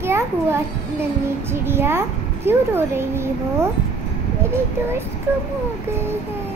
क्या हुआ नन्ही चिड़िया, क्यों रो रही हो? मेरे दोस्त गुम हो गए हैं।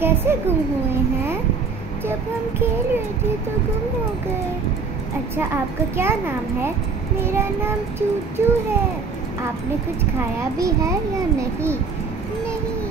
कैसे गुम हुए हैं? जब हम खेल रहे थे तो गुम हो गए। अच्छा, आपका क्या नाम है? मेरा नाम चूचू है। आपने कुछ खाया भी है या नहीं? नहीं।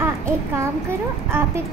आप एक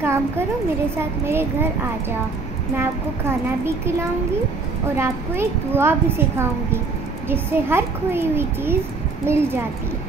काम करो, मेरे साथ मेरे घर आ जाओ। मैं आपको खाना भी खिलाऊंगी और आपको एक दुआ भी सिखाऊंगी, जिससे हर खोई हुई चीज़ मिल जाती है।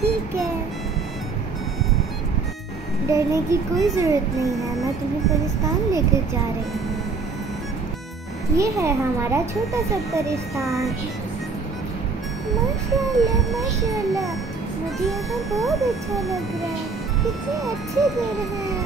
ठीक है, डरने की कोई ज़रूरत नहीं है। मैं तुम्हें कब्रिस्तान लेकर जा रही हूँ। ये है हमारा छोटा सा कब्रिस्तान। माशाल्लाह माशाल्लाह, मुझे यहाँ बहुत अच्छा लग रहा है। कितने अच्छे घर हैं।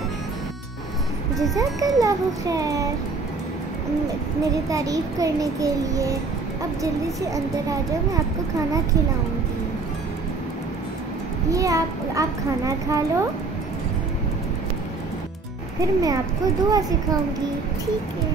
जज़ाकल्लाहु खैर मेरी तारीफ करने के लिए। अब जल्दी से अंदर आ जाओ, मैं आपको खाना खिलाऊंगी। ये आप खाना खा लो, फिर मैं आपको दुआ सिखाऊंगी। ठीक है।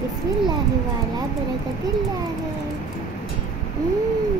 बिस्मिल्लाह वाला बरकतिल्लाह है।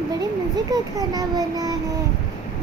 बड़े मज़े का खाना बना है।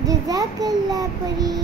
जज़ाकल्लाह परी।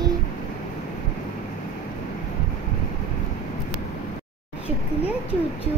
शुक्रिया चूचू।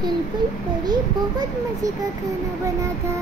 बिल्कुल परी, बहुत मज़े का खाना बना था।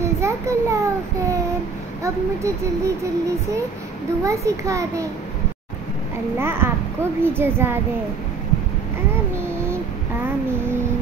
जज़ाकल्लाह खैर। अब मुझे जल्दी जल्दी से दुआ सिखा दें। अल्लाह आपको भी जज़ा दे। आमीन आमीन।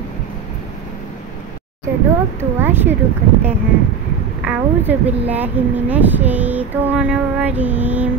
चलो अब दुआ शुरू करते हैं। आऊज़ु बिल्लाहि मिनश शैतानिर रजीम।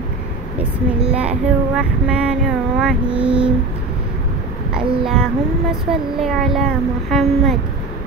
बिस्मिल्लाहिर रहमानिर रहीम। अल्लाहुम्मा सल्लि अला मुहम्मद।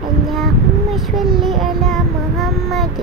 अल्लाहुम्मा सल्लि अला मुहम्मद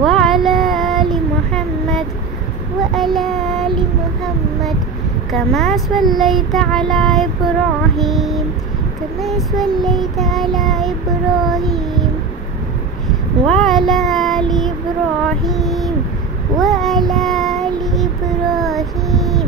व अला आलि मुहम्मद व अला आलि मुहम्मद कमा सल्लैता अला इब्राहीम कमा सल्लैता अला इब्राहीम व अला आलि इब्राहीम व अला आलि इब्राहीम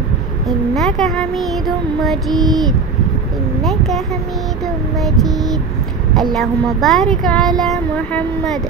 इन्नका हमीदुम मजीद इन्नका हमीदुम मजीद। अल्लाहुम्मा बारिक अला मुहम्मद।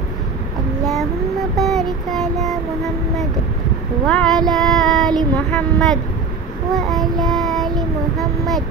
अल्लाहुम्मा बारिक अला मुहम्मद व अला आलि मुहम्मद व अला आलि मुहम्मद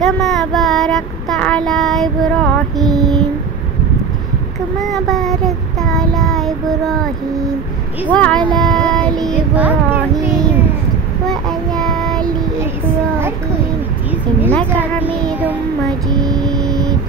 कमा बारकता अला इब्राहीम कमा बारकता अला इब्राहीम व अला आलि इब्राहीम व अला आलि इब्राहीम इन्नका हमीदुम मजीद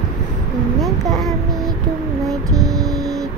इन्नका हमीदुम मजीद।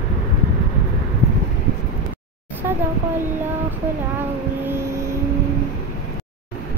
सदक़ल्लाहुल अज़ीम।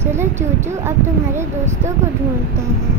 चलो चूचू, अब तुम्हारे दोस्तों को ढूंढते हैं।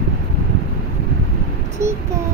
ठीक है।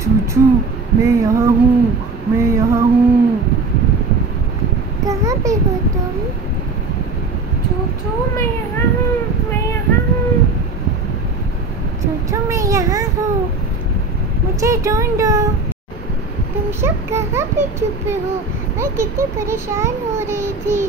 चूचू, मैं यहाँ हूँ, मैं यहाँ हूँ। कहाँ पे हो तुम? चूचू, मैं यहाँ हूँ, मैं यहाँ हूँ। चूचू, मैं यहाँ हूँ, मुझे ढूंढो। तुम सब कहाँ पे छुपे हो? मैं कितनी परेशान हो रही थी।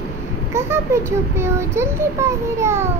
कहाँ पे छुपे हो? जल्दी बाहर आओ।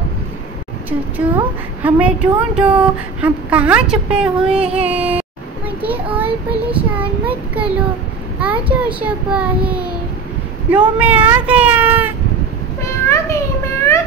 चूचू, हमें ढूंढो, हम कहाँ छुपे हुए हैं। मुझे और परेशान मत करो, आ जाओ सब बाहर। लो, मैं आ गया। मैं आ गई।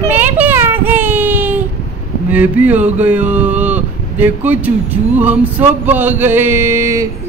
मैं भी आ गई। मैं भी आ गया। देखो चूचू, हम सब आ गए।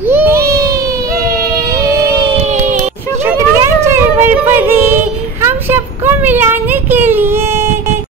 ये